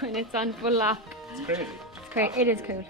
when it's on full lock. It's crazy. It's great. It is cool.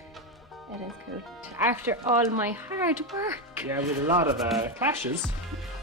It is cool. After all my hard work. Yeah, with a lot of clashes.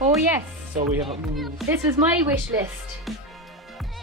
Oh yes. So we haven't moved. This was my wish list.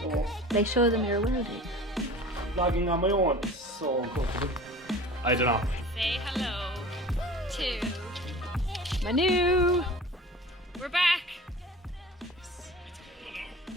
So They show them your welding. vlogging on my own is so uncomfortable. I don't know. Say hello to Manu. We're back.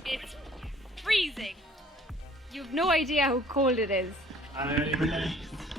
It's freezing. You have no idea how cold it is. And I only realised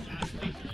last night that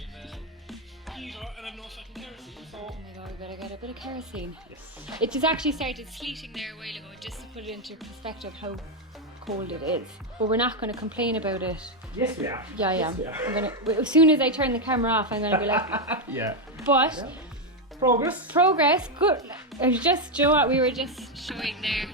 I've heater and I've no fucking kerosene, so... Oh my god, we better get a bit of kerosene. Yes. It just actually started sleeting there a while ago, just to put it into perspective how cold it is. But we're not going to complain about it. Yes, we are. Yeah, I Yes, am. we are. I'm gonna, as soon as I turn the camera off, I'm going to be like, Yeah. but Yeah. Progress. progress, good. It was just, you know what, we were just showing there.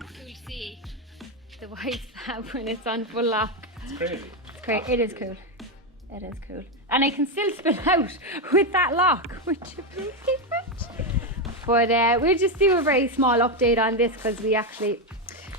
Cool to see the white fab when it's on full lock. It's crazy. It's great. It is cool. It is cool. And I can still spill out with that lock, which is really different. But we'll just do a very small update on this because we actually,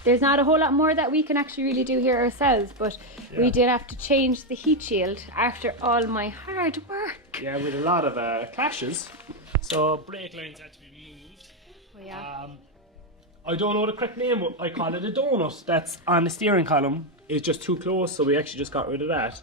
there's not a whole lot more that we can actually really do here ourselves, but we did have to change the heat shield after all my hard work. Yeah, with a lot of clashes. So brake lines had to be removed. Oh yeah. I don't know the correct name, but I call it a donut. That's on the steering column. It's just too close, so we actually just got rid of that.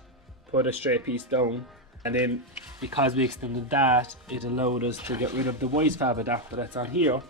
Put a straight piece down. And then, because we extended that, it allowed us to get rid of the wise fab adapter that's on here.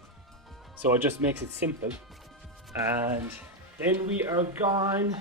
So it just makes it simple. And then we are gone.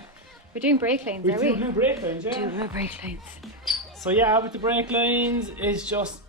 We're doing brake lines, We are do we? new brake lines, yeah. Doing brake lines. So yeah, with the brake lines, it's just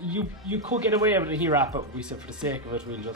you could get away with it here, but we said for the sake of it, we'll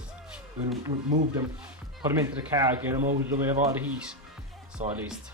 remove them, put them into the car, get them out of the way of all the heat. So at least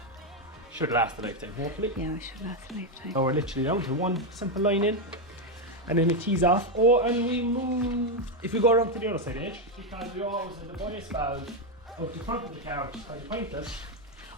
should last a lifetime, hopefully. Yeah, we should last a lifetime. So we're literally down to one simple line in, and then it tees off. Oh, and we move. If we go around to the other side edge, because we always have the bias valve up the front of the car, which is kind of pointless.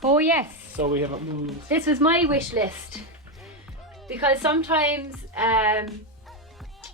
Oh yes. So we haven't moved. This was my wish list because sometimes,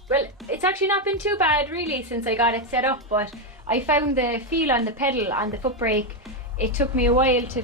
well, it's actually not been too bad really since I got it set up, but I found the feel on the pedal and the foot brake. It took me a while to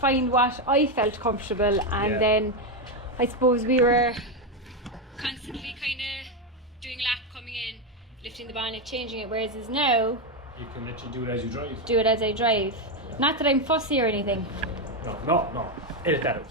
find what I felt comfortable, and then I suppose we were constantly kind of doing lap coming in, lifting the bonnet, changing it, whereas now You can literally do it as you drive. do it as I drive. Not that I'm fussy or anything. No. Edit that out.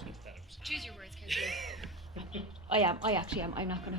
Choose your words carefully. I actually am. I'm not gonna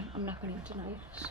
deny it.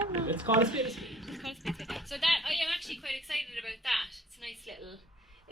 I'm not. Let's call it spade a spade. It's called Space Bit. So that I am actually quite excited about that. It's a nice little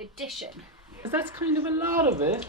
addition. That's kind of a lot of it.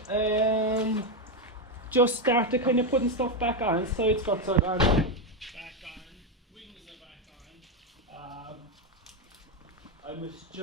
Just start to kind of putting stuff back on. Side struts are on. Back on. Wings are back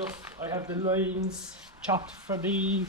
on. I have the lines chopped for the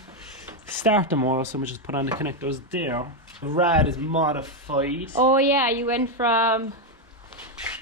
starter motor, so we just put on the connectors there. The rad is modified. Oh yeah, you went from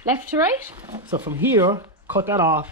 left to right? So from here, cut that off,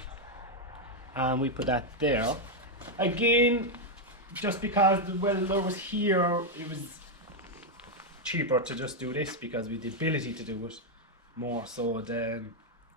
and we put that there. Again, just because the welder was here, it was cheaper to just do this because we had the ability to do it more so than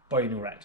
buy a new rad.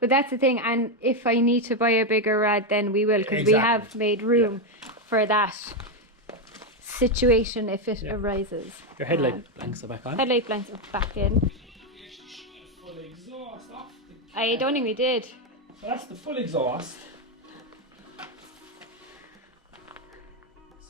But that's the thing, and if I need to buy a bigger rad, then we will, because we have made room for that situation if it arises. Your headlight blanks are back on. Headlight blanks are back in. I don't think we did. So that's the full exhaust.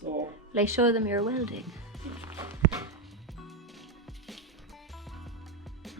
So Will I show them your welding?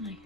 Nice.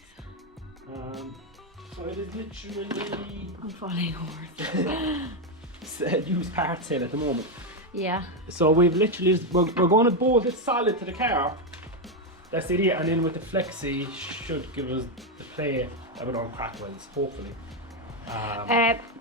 so it is literally I'm falling over. used part sale at the moment. Yeah. So we've literally, we're going to bolt it solid to the car. That's the idea, and then with the flexi should give us the play that we don't crack welds, hopefully.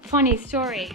Funny story.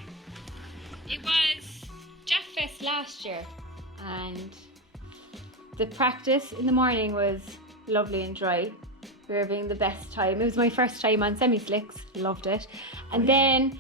It was Jaff Fest last year, and the practice in the morning was lovely and dry. We were having the best time. It was my first time on semi-slicks, loved it. And then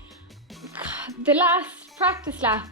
the last practice lap,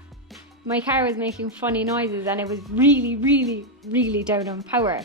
my car was making funny noises and it was really down on power.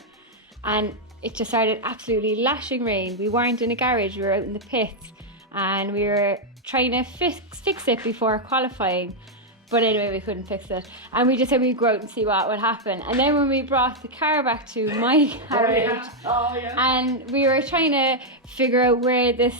And it just started absolutely lashing rain. We weren't in a garage, we were out in the pits, and we were trying to fix it before qualifying. But anyway, we couldn't fix it. And we just said we'd go out and see what would happen. And then when we brought the car back to my garage, and we were trying to figure out where this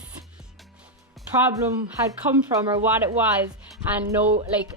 problem had come from or what it was. And no, like,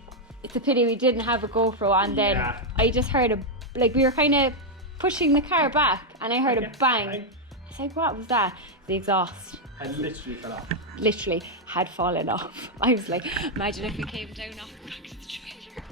it's a pity we didn't have a GoPro. And then I just heard we were kind of pushing the car back and I heard a bang. I was like, what was that? The exhaust. Had literally fell off. Literally had fallen off. I was like, imagine if we came down off the back of the trailer,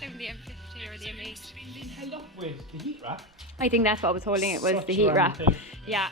down the M50 or the M8. It's been held up with the heat wrap. I think that's what was holding it, was Such the heat wrap. thing. Yeah.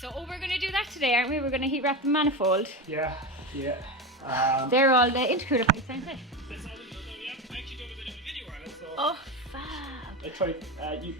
So we're going to do that today, aren't we? We're going to heat wrap the manifold. Yeah. They're all the intercooler pipes, aren't they? That's all we have actually done a bit of a video on it, so. Oh, fab. I tried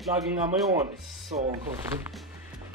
vlogging on my own. It's so uncomfortable.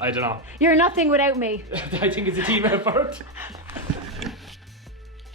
I don't know. You're nothing without me. I think it's a team effort.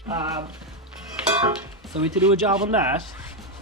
So we had to do a job on that,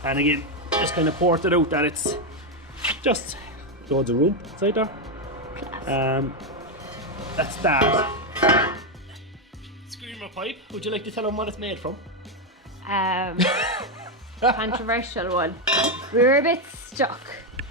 and again, just kind of poured it out that it's just loads of room inside there. That's that. Screamer pipe. Would you like to tell them what it's made from? Controversial one. We were a bit stuck.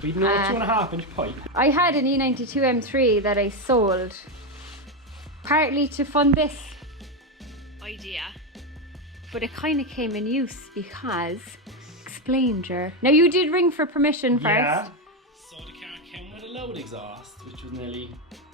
We know a 2.5-inch pipe. I had an E92 M3 that I sold partly to fund this idea, but it kind of came in use because, explain, Ger. Now you did ring for permission first. Yeah. So the car came with a loud exhaust, which was nearly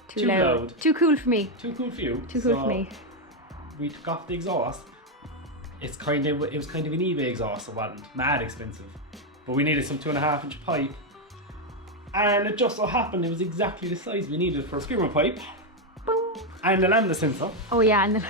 too loud. Too cool for me. Too cool for you. Too cool for me. We took off the exhaust. It was kind of an eBay exhaust, it wasn't mad expensive. But we needed some 2.5-inch pipe. And it just so happened it was exactly the size we needed for a screamer pipe. Boom. And the lambda sensor. Oh yeah, and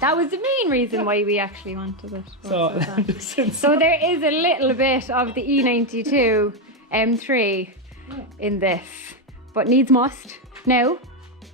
that was the main reason why we actually wanted it. So there is a little bit of the E92 M3 in this, but needs must. Now,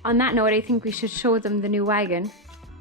on that note, I think we should show them the new wagon,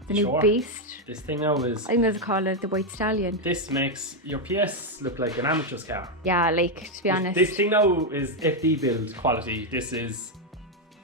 the new beast. This thing now is... I think let's call it the White Stallion. This makes your PS look like an amateur's car. Yeah, like, to be honest. This thing now is FD build quality. This is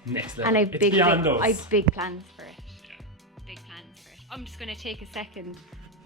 next level. And I've big big plans for it. Yeah. Big plans for it. I'm just going to take a second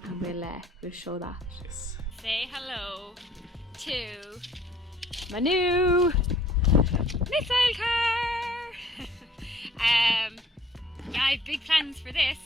and we'll show that. Yes. Say hello to my new missile car. Yeah, I have big plans for this.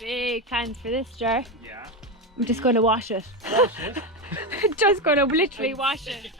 Big plans for this, Jar. Yeah. I'm just going to wash it. Wash it? Just going to literally wash it.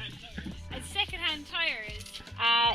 And second-hand tyres.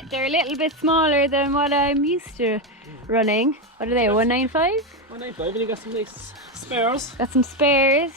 They're a little bit smaller than what I'm used to running. What are they, 195? 195, and you got some nice spares. Got some spares.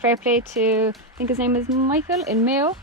Fair play to, I think his name is Michael in Mayo.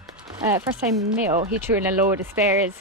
First time in Mayo, he threw in a load of spares.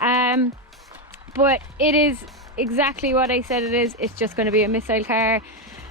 But it is exactly what I said it is. It's just going to be a missile car.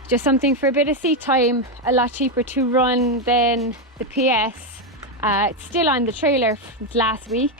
Just something for a bit of seat time, a lot cheaper to run than the PS. It's still on the trailer from last week.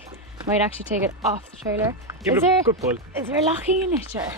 Might actually take it off the trailer. Give it a good pull. Is there locking in it, Ger?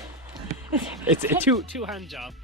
It's a two-hand job.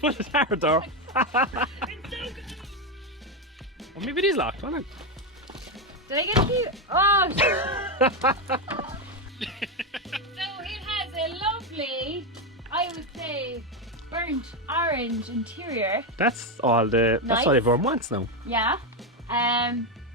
Pull it harder. Or maybe it is locked, wasn't it? Did I get a key? Oh, So it has a lovely, I would say, burnt orange interior. That's all that's all everyone wants now. Yeah.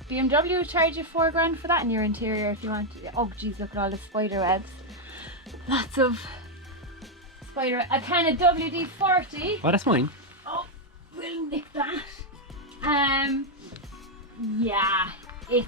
BMW will charge you $4,000 for that in your interior if you want. Oh geez, look at all the spider webs. Lots of spider. A can of WD-40. Oh, that's mine. Oh, we'll nick that. Yeah, it's.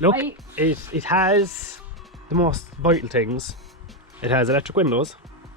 Look, it has the most vital things. It has electric windows,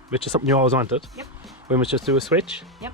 which is something you always wanted. Yep. We must just do a switch. Yep.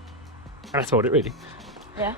And that's about it, really. Yeah.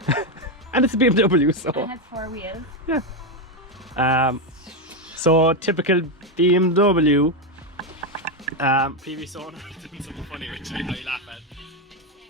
And it's a BMW, so. And it has 4 wheels. Yeah. So typical BMW. Previous owner doing something funny, which I laugh at.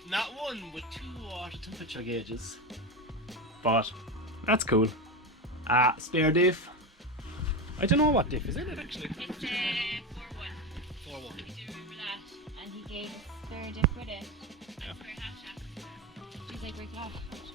Not one, but 2 water temperature gauges. But that's cool. Spare diff. I don't know what diff is in it actually. It's 4-1. 4-1. I do remember that. And he gave us spare diff with it. Yeah. Spare half shaft. She's like, great laugh.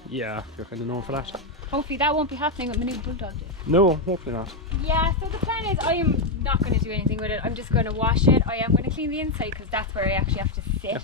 Yeah, you're kind of known for that. Hopefully that won't be happening with my new Bulldog diff. No, hopefully not. Yeah, so the plan is I am not going to do anything with it. I'm just going to wash it. I am going to clean the inside because that's where I actually have to sit. Yeah.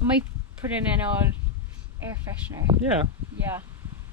I might put in an old air freshener. Yeah. Yeah.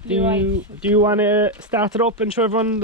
Do you want to start it up and show everyone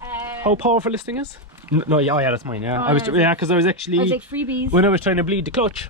how powerful this thing is? No, yeah, oh yeah, that's mine. Yeah, because I was actually like freebies when I was trying to bleed the clutch.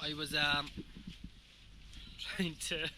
I was trying to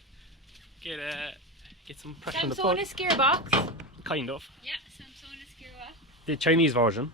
get some pressure on the Samson's gearbox. Kind of. Yeah, Samson's gearbox. The Chinese version.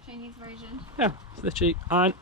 Yeah, it's literally on,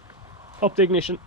up the ignition.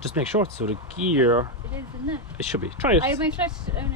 Just make sure it's so the gear. It is, isn't it? It should be. Try it. I have my flash. Oh no.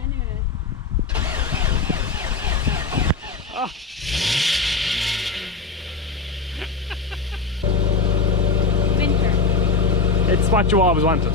Ah. Winter. It's what you always wanted.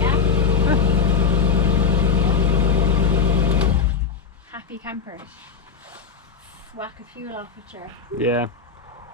Yeah. Happy camper. Whack a fuel off with her. Yeah.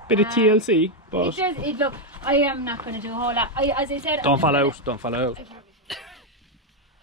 Bit of TLC, but it does. Look, I am not going to do a whole lot. As I said, don't fall out. Don't fall out.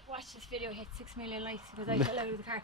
Watch this video hit 6 million likes because I fell out of the car.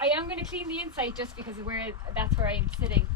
I am going to clean the inside just because of that's where I'm sitting.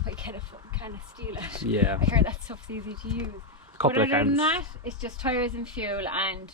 If I get a fucking can of steal it. Yeah. I heard that stuff's easy to use. Couple but of other than cans. that, it's just tyres and fuel and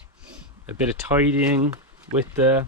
A bit of tidying with the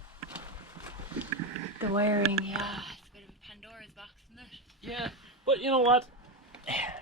wiring. Yeah, it's a bit of a Pandora's box, isn't it? Yeah, but you know what?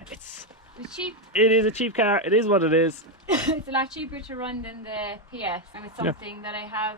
It's cheap. It is a cheap car. It is what it is. It's a lot cheaper to run than the PS, and it's something that I have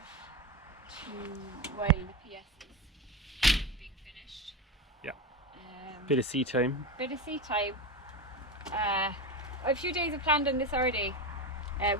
while the PS is being finished. Yeah. Bit of sea time. Bit of sea time. A few days are planned on this already.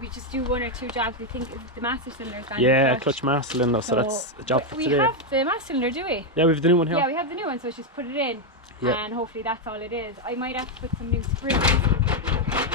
We just do 1 or 2 jobs. We think the master cylinder is gone. Yeah, clutch master cylinder. So that's a job for today. We have the master cylinder, do we? Yeah, we have the new one here. Yeah, we have the new one, so it's just put it in. Yeah. And hopefully that's all it is. I might have to put some new springs.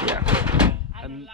Yeah. And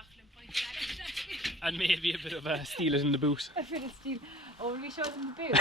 And maybe a bit of steal it in the boot. a bit of steel. Oh, will we show them the boot?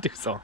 Do so.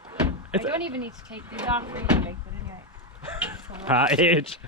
I don't even need to take these off really, like, but anyway. Age.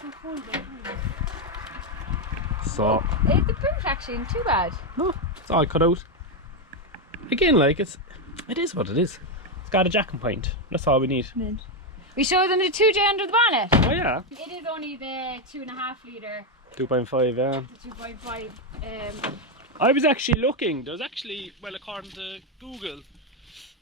So cold though. So. The boot actually isn't too bad. No, it's all cut out. Again, like it is what it is. It's got a jacking point. That's all we need. We show them the 2J under the bonnet. Oh yeah. It is only the 2.5 litre. 2.5, yeah. The 2.5. I was actually looking. There's actually, well, according to Google,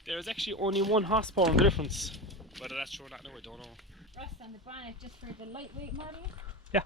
there's actually only 1 horsepower in the difference. Whether that's true or not, no, I don't know. Rust on the bonnet just for the lightweight model. Yeah.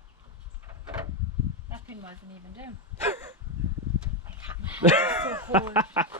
That pin wasn't even down. I can't. It's so cold.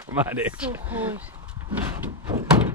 Come on, Age. So cold.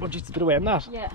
Oh, just a bit away on that. Yeah.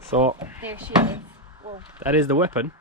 So There she is. Whoa. that is the weapon.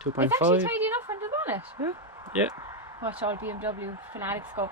2.5. It's actually tidy enough under the bonnet. Yeah. Watch all BMW fanatics go.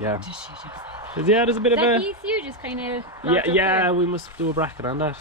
Yeah. Did she just say that? Yeah, there's a bit Is of that a. the ECU just kind of. Yeah, we must do a bracket on that.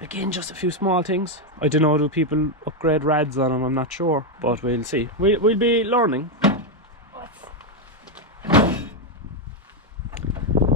Again, just a few small things. I don't know, do people upgrade rads on them? I'm not sure, but we'll see. We'll be learning.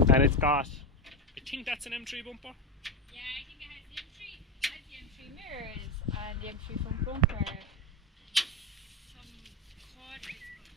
And it's got, I think that's an M3 bumper. Yeah, I think it has the M3 mirrors and the M3 front bumper. Some quadrants,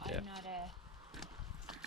but I'm not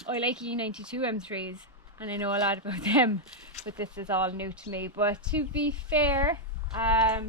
I like E92 M3s and I know a lot about them, but this is all new to me. But to be fair, I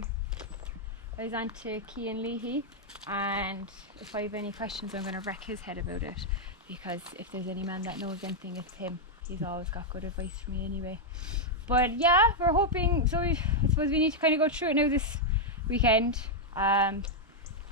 was on to Cian Leahy, and if I have any questions I'm going to wreck his head about it, because if there's any man that knows anything, it's him. He's always got good advice for me anyway. But yeah, we're hoping, so I suppose we need to kind of go through it now this weekend, and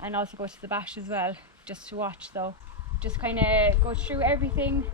also go to the bash as well, just to watch though. Just kind of go through everything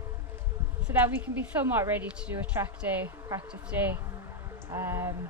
so that we can be somewhat ready to do a track day, practice day, and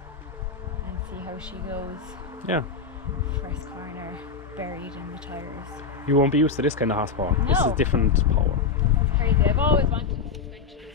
see how she goes. Yeah. First corner, buried in the tyres. You won't be used to this kind of horsepower. No. This is different power. It's crazy. I've always wanted suspension as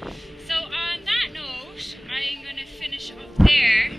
well. So on that note, I'm going to finish up there.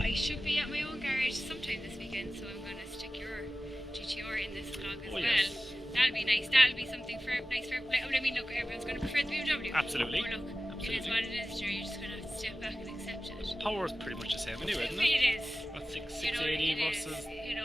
I should be at my own garage sometime this weekend, so I'm going to stick your GTR in this vlog as well. Yes. That'll be nice. That'll be something nice for. I mean, look, everyone's going to prefer the BMW. Absolutely. Or look, it is what it is. You're just going to have to step back and accept it. Power is pretty much the same anyway, isn't it? It is. What, 680 it versus is,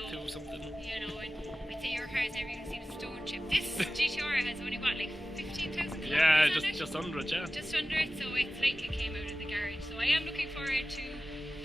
2 something? You know, and I'd say your car's never even seen a stone chip. This GTR has only what, like 15,000 kilometers Yeah, on it? just under it, yeah. Just under it, so it's like it came out of the garage. So I am looking forward to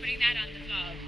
putting that on the vlog.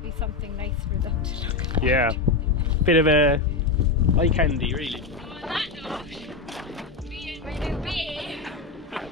Be something nice for them to look at. Yeah. Bit of a eye candy, really. So on that note, me and my new babe, I'm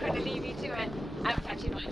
going to leave you to it. I'll catch you later.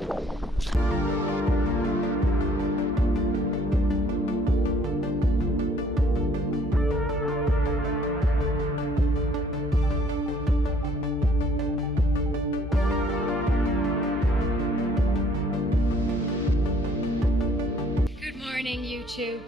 Good morning, YouTube.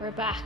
We're back.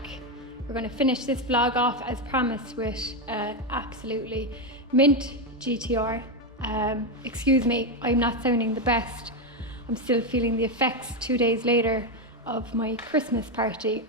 We're going to finish this vlog off as promised with absolutely mint GTR. Excuse me, I'm not sounding the best. I'm still feeling the effects 2 days later of my Christmas party.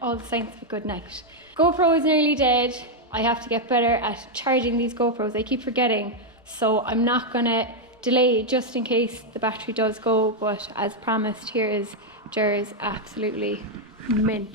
All the saints of a good night. GoPro is nearly dead. I have to get better at charging these GoPros. I keep forgetting, so I'm not going to delay just in case the battery does go, but as promised, here is Jer's absolutely mint.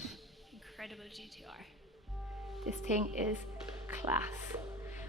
Incredible GTR. This thing is class.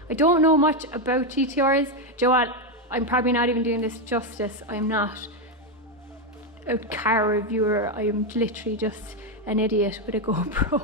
I don't know much about GTRs. Joel, I'm probably not even doing this justice. I'm not a car reviewer. I am literally just an idiot with a GoPro.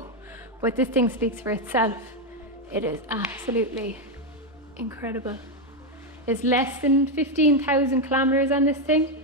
But this thing speaks for itself. It is absolutely incredible. There's less than 15,000 kilometers on this thing.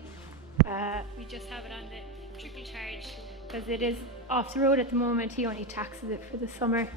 We just have it on the trickle charge because it is off the road at the moment. He only taxes it for the summer,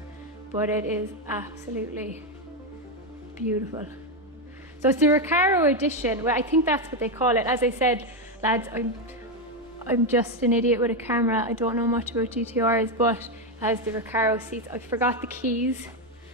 but it is absolutely beautiful. So it's the Recaro edition. Well, I think that's what they call it. As I said, lads, I'm just an idiot with a camera. I don't know much about GTRs, but it has the Recaro seats. I forgot the keys,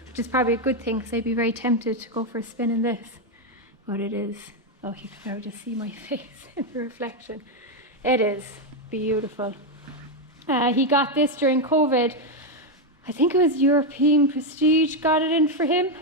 which is probably a good thing because I'd be very tempted to go for a spin in this. But it is, oh, you can probably just see my face in the reflection. It is beautiful. He got this during COVID. I think it was European Prestige got it in for him.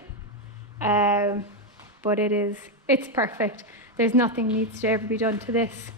But it's perfect. There's nothing needs to ever be done to this.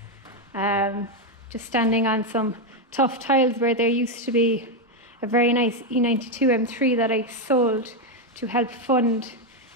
Just standing on some tough tiles where there used to be a very nice E92 M3 that I sold to help fund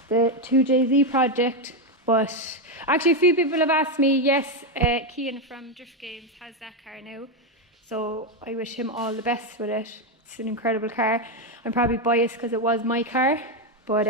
the 2JZ project. But actually a few people have asked me, yes, Cian from Drift Games has that car now. So I wish him all the best with it. It's an incredible car. I'm probably biased because it was my car, but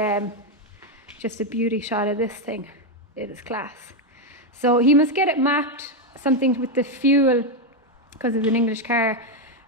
just a beauty shot of this thing. It is class. So he must get it mapped, something with the fuel, because it's an English car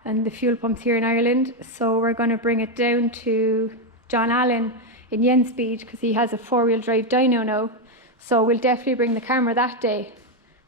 and the fuel pumps here in Ireland. So we're going to bring it down to John Allen in DeaneMSport because he has a 4-wheel drive dyno now. So we'll definitely bring the camera that day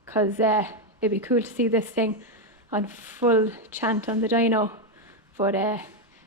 because it'd be cool to see this thing on full chant on the dyno. But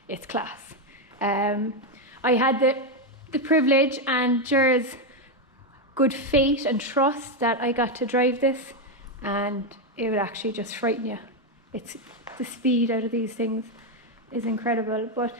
it's class. I had the privilege and Jer's good fate and trust that I got to drive this, and it would actually just frighten you. It's the speed out of these things is incredible. But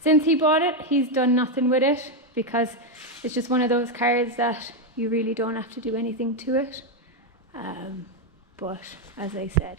since he bought it, he's done nothing with it because it's just one of those cars that you really don't have to do anything to it. But as I said,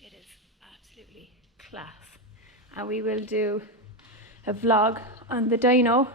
it is absolutely class. And we will do a vlog on the dyno.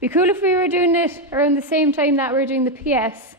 Be cool if we were doing it around the same time that we're doing the PS,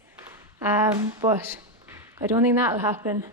but I don't think that'll happen.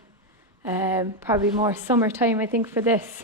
Probably more summertime, I think, for this,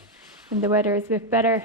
when the weather is a bit better.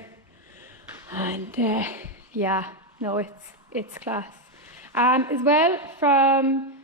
And yeah, no, it's class. As well, from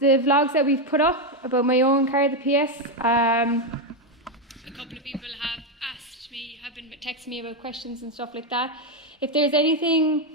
the vlogs that we've put up about my own car, the PS, a couple of people have asked me, have been texting me about questions and stuff like that. If there's anything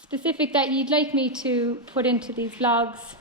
specific that you'd like me to put into these vlogs,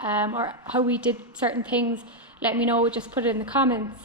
or how we did certain things, let me know, just put it in the comments.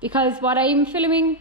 Because what I'm filming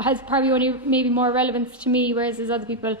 has probably only maybe more relevance to me, whereas there's other people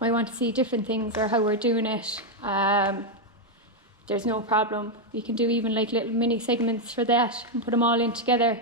might want to see different things or how we're doing it. There's no problem. We can do even like little mini segments for that and put them all in together.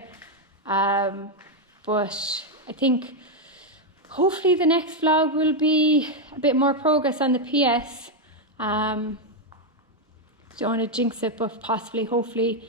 But I think hopefully the next vlog will be a bit more progress on the PS. Don't want to jinx it, but possibly, hopefully,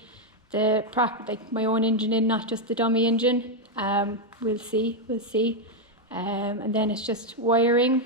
the proper, like my own engine in, not just the dummy engine. We'll see. And then it's just wiring.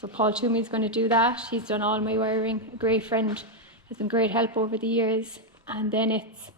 So Paul Toomey is going to do that. He's done all my wiring. A great friend, has been great help over the years. And then it's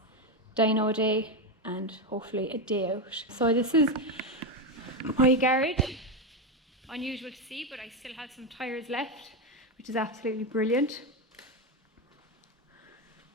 dyno day, and hopefully a day out. So this is my garage. Unusual to see, but I still have some tyres left, which is absolutely brilliant.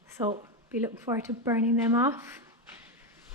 So be looking forward to burning them off.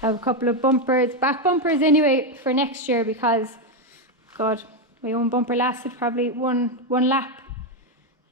Have a couple of bumpers, back bumpers anyway for next year, because God, my own bumper lasted probably one lap,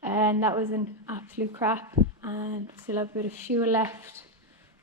and that was an absolute crap. And still have a bit of fuel left.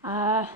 A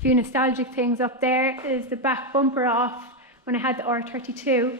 few nostalgic things up there is the back bumper off when I had the R32,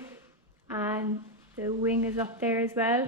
and the wing is up there as well.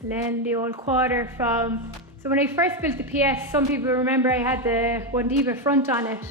And then the old quarter from, so when I first built the PS, some people remember I had the One Diva front on it.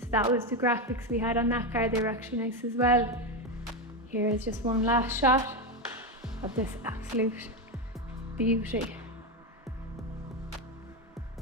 So that was the graphics we had on that car. They were actually nice as well. Here is just one last shot of this absolute beauty.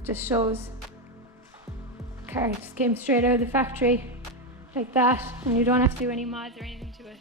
Just shows the car just came straight out of the factory like that, and you don't have to do any mods or anything to it.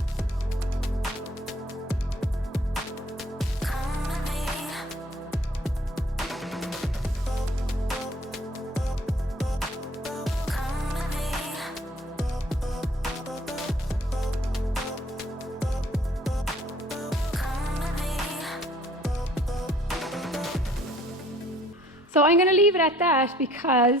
So I'm going to leave it at that, because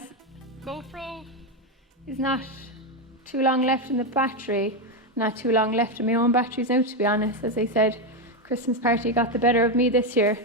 GoPro is not too long left in the battery, not too long left in my own batteries now, to be honest. As I said, Christmas party got the better of me this year.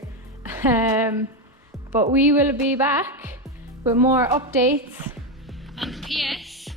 But we will be back with more updates on the PS.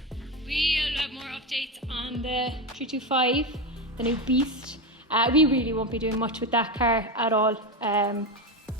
We'll have more updates on the 325, the new beast. We really won't be doing much with that car at all,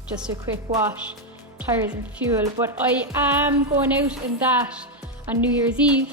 just a quick wash, tyres and fuel. But I am going out in that on New Year's Eve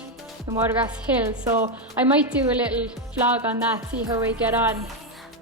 in Watergrass Hill, so I might do a little vlog on that, see how we get on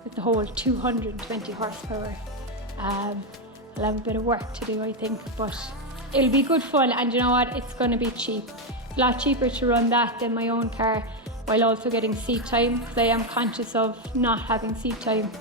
with the whole 220 horsepower. I'll have a bit of work to do, I think, but it'll be good fun. And you know what, it's going to be cheap, a lot cheaper to run that than my own car, while also getting seat time, because I am conscious of not having seat time.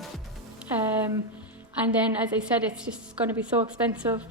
And then, as I said, it's just going to be so expensive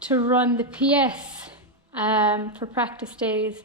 to run the PS for practice days,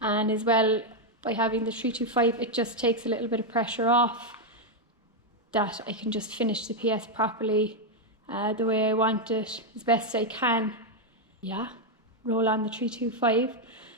and as well, by having the 325, it just takes a little bit of pressure off, that I can just finish the PS properly the way I want it, as best I can. Yeah, roll on the 325.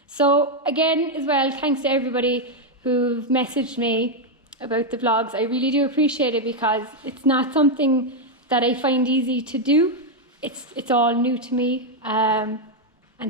So again, as well, thanks to everybody who've messaged me about the vlogs. I really do appreciate it, because it's not something that I find easy to do. It's all new to me. And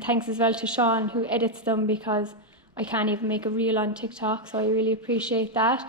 thanks as well to Sean, who edits them, because I can't even make a reel on TikTok, so I really appreciate that.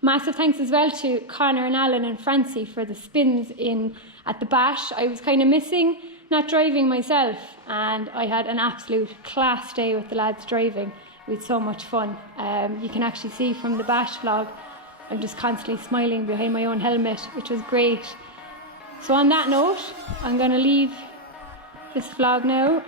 Massive thanks as well to Connor and Alan and Francie for the spins in at the bash. I was kind of missing not driving myself, and I had an absolute class day with the lads driving. We had so much fun. You can actually see from the bash vlog, I'm just constantly smiling behind my own helmet, which was great. So on that note, I'm going to leave this vlog now,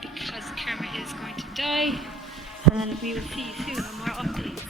because the camera is going to die, and we will see you soon on more updates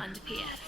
on the PS.